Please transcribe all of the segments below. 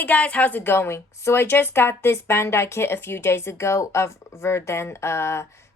Hey guys, how's it going? So I just got this Bandai kit a few days ago other than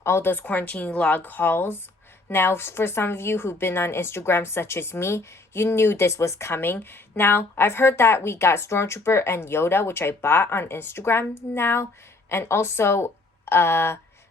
all those quarantine log hauls. Now, for some of you who've been on Instagram such as me, you knew this was coming. Now, I've heard that we got Stormtrooper and Yoda, which I bought on Instagram now. And also,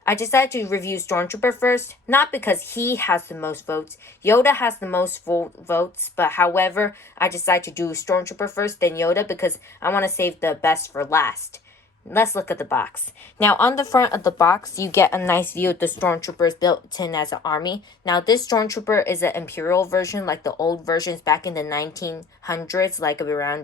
I decided to review Stormtrooper first, not because he has the most votes. Yoda has the most votes, but however, I decided to do Stormtrooper first, then Yoda, because I want to save the best for last. Let's look at the box. Now, on the front of the box, you get a nice view of the Stormtroopers built in as an army. Now, this Stormtrooper is an Imperial version, like the old versions back in the 1900s, like around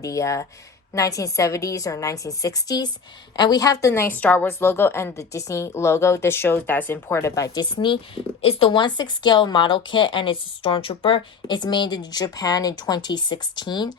the 1970s or 1960s. And we have the nice Star Wars logo and the Disney logo. This shows that's imported by Disney. It's the 1/6 scale model kit and it's a Stormtrooper. It's made in Japan in 2016.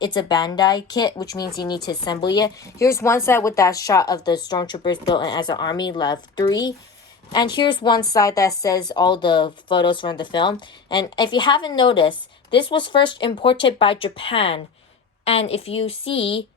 It's a Bandai kit, which means you need to assemble it. Here's one side with that shot of the Stormtroopers built in as an army, Lev 3. And here's one side that says all the photos from the film. And if you haven't noticed, this was first imported by Japan. And if you see,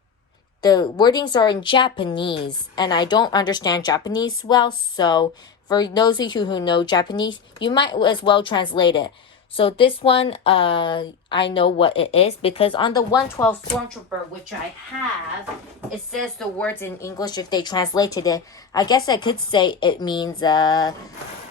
the wordings are in Japanese. And I don't understand Japanese well. So for those of you who know Japanese, you might as well translate it. So this one, I know what it is. Because on the 112 Stormtrooper, which I have, it says the words in English if they translated it. I guess I could say it means, the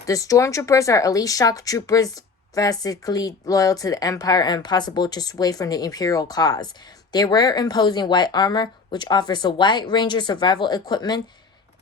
Stormtroopers are elite shock troopers, basically loyal to the Empire and impossible to sway from the Imperial cause. They wear imposing white armor, which offers a wide range of survival equipment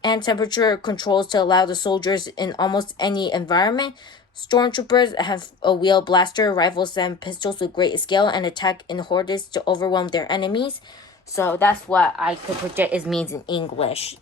and temperature controls to allow the soldiers in almost any environment. Stormtroopers have a wheel blaster, rifles, and pistols with great skill and attack in hordes to overwhelm their enemies. So that's what I could predict it means in English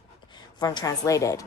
from translated.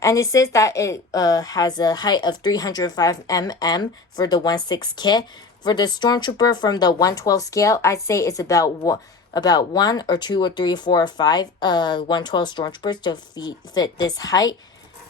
And it says that it has a height of 305 mm for the 1/6 kit. For the Stormtrooper from the 112 scale, I'd say it's about 1 or 2 or 3 or 4 or 5 112 Stormtroopers to fit this height.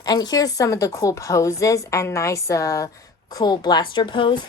And here's some of the cool poses and nice cool blaster pose.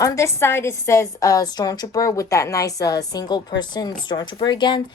On this side, it says Stormtrooper with that nice single person Stormtrooper again.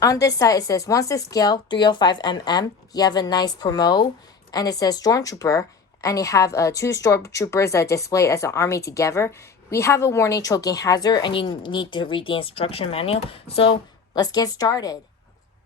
On this side, it says 1/6 scale, 305 mm. You have a nice promo, and it says Stormtrooper. And you have 2 Stormtroopers displayed as an army together. We have a warning choking hazard, and you need to read the instruction manual. So let's get started.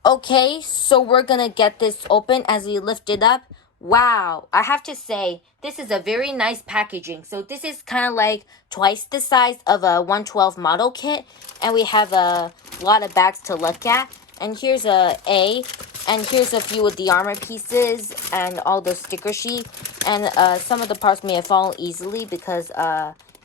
Okay, so we're gonna get this open as we lift it up. Wow, I have to say, this is a very nice packaging. So this is kind of like twice the size of a 112 model kit. And we have a lot of bags to look at. And here's a A. And here's a few of the armor pieces and all the sticker sheet. And some of the parts may have fallen easily because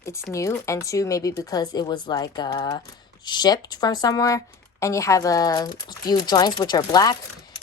it's new. And 2, maybe because it was like shipped from somewhere. And you have a few joints which are black.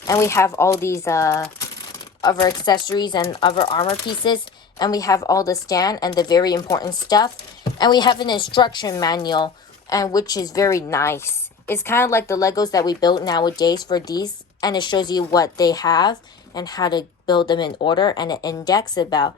And we have all these other accessories and other armor pieces. And we have all the stand and the very important stuff. And we have an instruction manual, and which is very nice. It's kind of like the Legos that we build nowadays for these. And it shows you what they have and how to build them in order. And an index about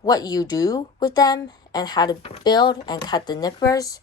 what you do with them and how to build and cut the nippers.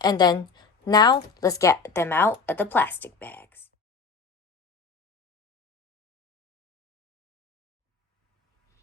And then now, let's get them out of the plastic bags.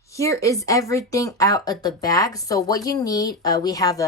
Here is everything out of the bag. So what you need, we have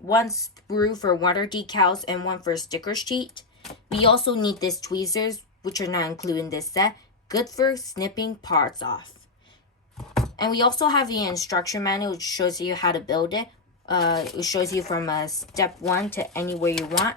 one sprue for water decals and one for sticker sheet. We also need this tweezers, which are not included in this set. Good for snipping parts off. And we also have the instruction manual, which shows you how to build it. It shows you from step 1 to anywhere you want.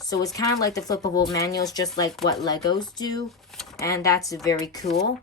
So it's kind of like the flippable manuals, just like what Legos do. And that's very cool.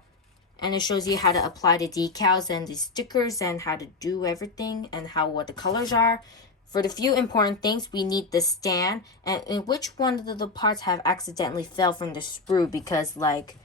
And it shows you how to apply the decals and the stickers and how to do everything and what the colors are. For the few important things, we need the stand. And in which one of the parts have accidentally fell from the sprue because, like,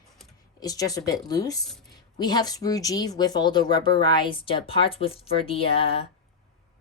it's just a bit loose. We have sprue G with all the rubberized parts for the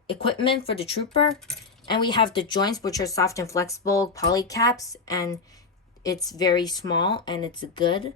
equipment for the trooper. And we have the joints, which are soft and flexible poly caps, and it's very small, and it's good.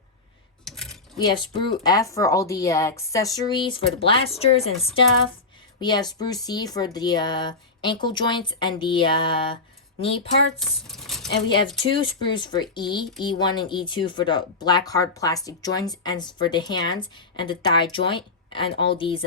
We have sprue F for all the accessories for the blasters and stuff. We have sprue C for the ankle joints and the knee parts. And we have 2 sprues for E1 and E2 for the black hard plastic joints, and for the hands and the thigh joint, and all these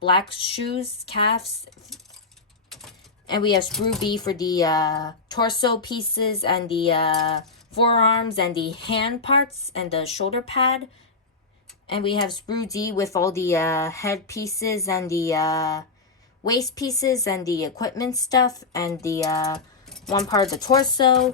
black shoes, calves. And we have sprue B for the torso pieces and the forearms and the hand parts and the shoulder pad. And we have sprue D with all the head pieces and the waist pieces and the equipment stuff and the one part of the torso.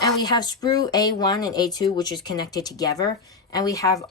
And we have sprue A1 and A2, which is connected together. And we have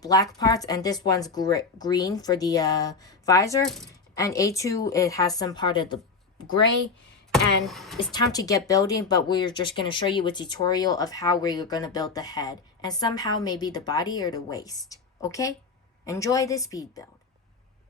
black parts, and this one's green for the visor. And A2, it has some part of the gray. And it's time to get building, but we're just going to show you a tutorial of how we're going to build the head. And somehow maybe the body or the waist. Okay? Enjoy this speed build.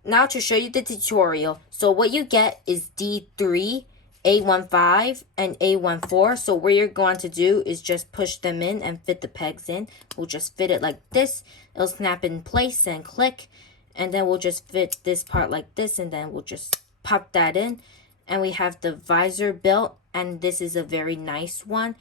Now to show you the tutorial. So what you get is D3, A15, and A14. So what you're going to do is just push them in and fit the pegs in. We'll just fit it like this. It'll snap in place and click. And then we'll just fit this part like this, and then we'll just pop that in. And we have the visor built, and this is a very nice one.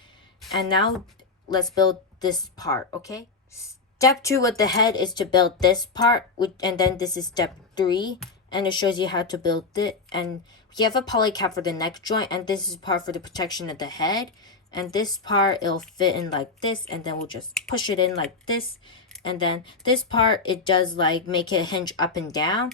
And now let's build this part, okay? Step 2 with the head is to build this part, and then this is step 3, and it shows you how to build it. And we have a poly cap for the neck joint, and this is part for the protection of the head. And this part, it'll fit in like this, and then we'll just push it in like this. And then this part, it does like make it hinge up and down,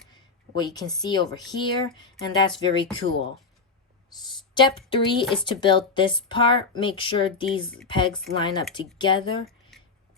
what you can see over here, and that's very cool. Step 3 is to build this part. Make sure these pegs line up together,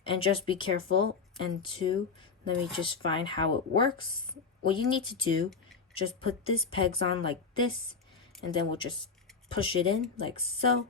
and just be careful. And 2, let me just find how it works. What you need to do, just put these pegs on like this, and then we'll just push it in like so.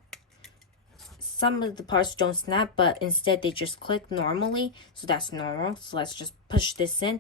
Some of the parts don't snap, but instead they just click normally, so that's normal. So let's just push this in,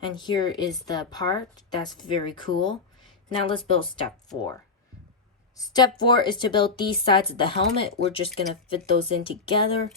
and here is the part. That's very cool. Now let's build step 4. Step 4 is to build these sides of the helmet. We're just going to fit those in together,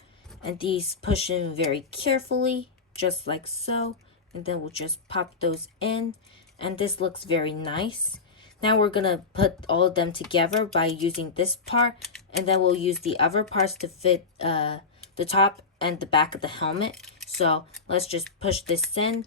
and these push in very carefully, just like so. And then we'll just pop those in, and this looks very nice. Now we're going to put all of them together by using this part, and then we'll use the other parts to fit the top and the back of the helmet. So let's just push this in,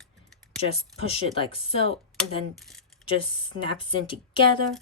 just push it like so, and then just snaps in together.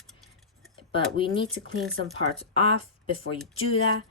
But we need to clean some parts off before you do that.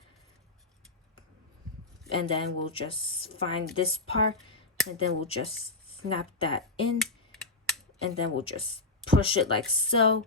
And then we'll just find this part, and then we'll just snap that in, and then we'll just push it like so.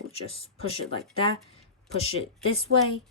We'll just push it like that, push it this way,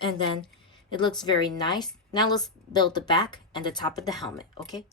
and then it looks very nice. Now let's build the back and the top of the helmet, okay?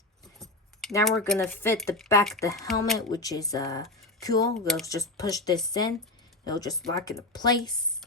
Now we're gonna fit the back of the helmet, which is cool. We'll just push this in. It'll just lock into place.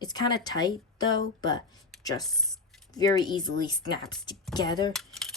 It's kind of tight though, but just very easily snaps together.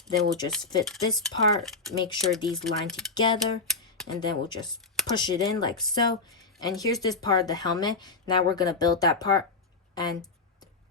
Then we'll just fit this part, make sure these line together, and then we'll just push it in like so. And here's this part of the helmet. Now we're gonna build that part, and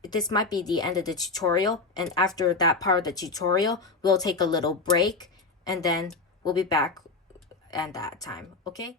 this might be the end of the tutorial. And after that part of the tutorial, we'll take a little break, and then we'll be back at that time, okay?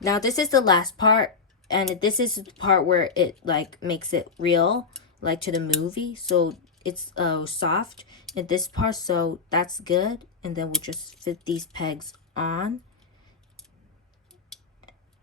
Now this is the last part, and this is the part where it like makes it real, like to the movie. So it's soft in this part, so that's good. And then we'll just fit these pegs on.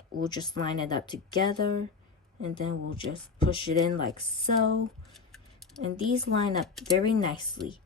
We'll just line it up together, and then we'll just push it in like so. And these line up very nicely.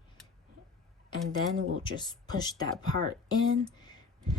And then we'll just push that part in,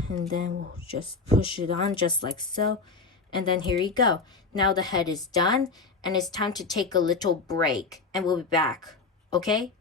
and then we'll just push it on just like so. And then here you go. Now the head is done, and it's time to take a little break, and we'll be back, okay?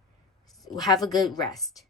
Have a good rest.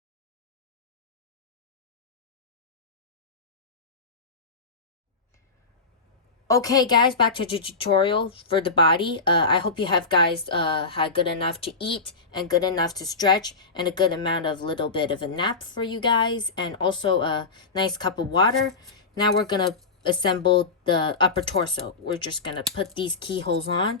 Okay guys, back to the tutorial for the body. I hope you have guys had good enough to eat and good enough to stretch and a good amount of little bit of a nap for you guys, and also a nice cup of water. Now we're gonna assemble the upper torso. We're just gonna put these keyholes on,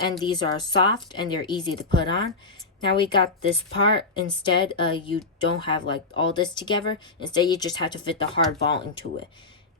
and these are soft and they're easy to put on. Now we got this part. Instead, you don't have like all this together. Instead, you just have to fit the hard ball into it.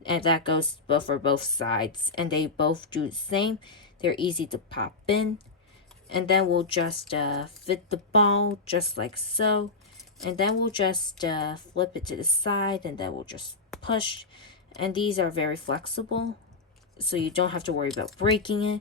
and that goes for both sides, and they both do the same. They're easy to pop in, and then we'll just fit the ball just like so, and then we'll just flip it to the side, and then we'll just push. And these are very flexible, so you don't have to worry about breaking it.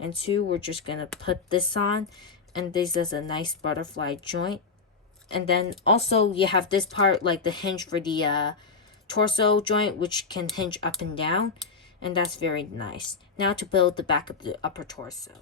And two, we're just gonna put this on, and this is a nice butterfly joint. And then also you have this part, like the hinge for the torso joint, which can hinge up and down, and that's very nice. Now to build the back of the upper torso.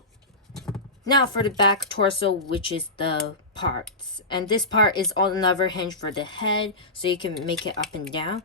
Now for the back torso, which is the parts, and this part is another hinge for the head, so you can make it up and down.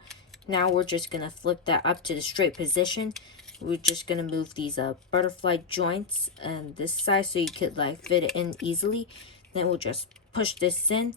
Now we're just gonna flip that up to the straight position. We're just gonna move these butterfly joints on this side so you could like fit it in easily. Then we'll just push this in,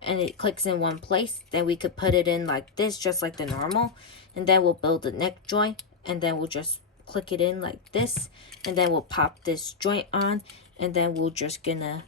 and it clicks in one place. Then we could put it in like this, just like the normal, and then we'll build the neck joint, and then we'll just click it in like this, and then we'll pop this joint on, and then we're just gonna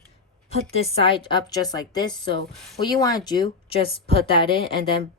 put this side up just like this. So what you want to do, just put that in, and then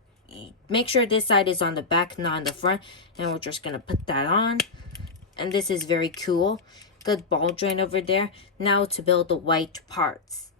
make sure this side is on the back, not on the front, and we're just gonna put that on. And this is very cool. Good ball joint over there. Now to build the white parts.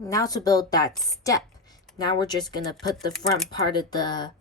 Now to build that step. Now we're just gonna put the front part of the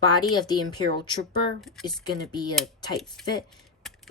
body of the Imperial Trooper. It's gonna be a tight fit,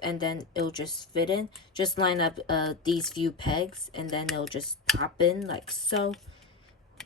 and then it'll just fit in. Just line up these few pegs, and then it'll just pop in like so.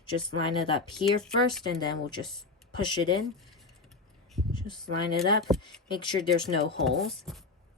Just line it up here first, and then we'll just push it in. Just line it up. Make sure there's no holes,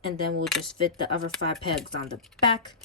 and then we'll just fit the other 5 pegs on the back,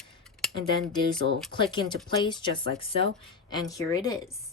and then these will click into place just like so. And here it is.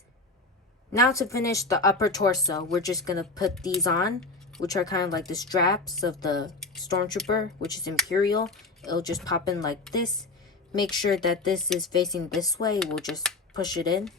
Now to finish the upper torso, we're just gonna put these on, which are kind of like the straps of the Stormtrooper, which is Imperial. It'll just pop in like this. Make sure that this is facing this way. We'll just push it in.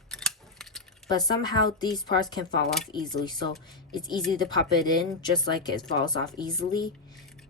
But somehow these parts can fall off easily, so it's easy to pop it in just like it falls off easily.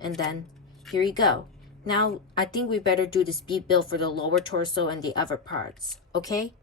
And then here you go. Now I think we better do the speed build for the lower torso and the other parts, okay?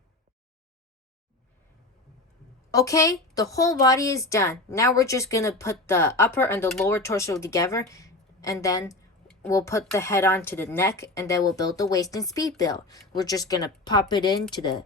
Okay, the whole body is done. Now we're just gonna put the upper and the lower torso together, and then we'll put the head onto the neck, and then we'll build the waist and speed build. We're just gonna pop it into the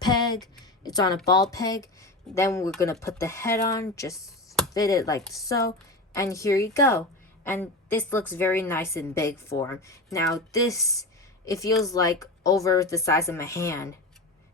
peg. It's on a ball peg. Then we're gonna put the head on, just fit it like so, and here you go. And this looks very nice and big for him. Now this, it feels like over the size of my hand.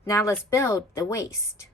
Now let's build the waist.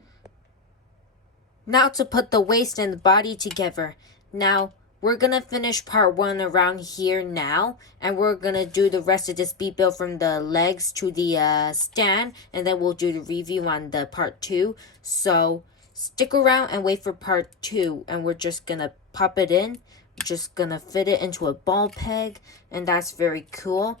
Now to put the waist and the body together. Now we're gonna finish part 1 around here now, and we're gonna do the rest of the speed build from the legs to the stand, and then we'll do the review on the part 2. So stick around and wait for part 2, and we're just gonna pop it in. We're just gonna fit it into a ball peg, and that's very cool.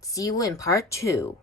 See you in part 2.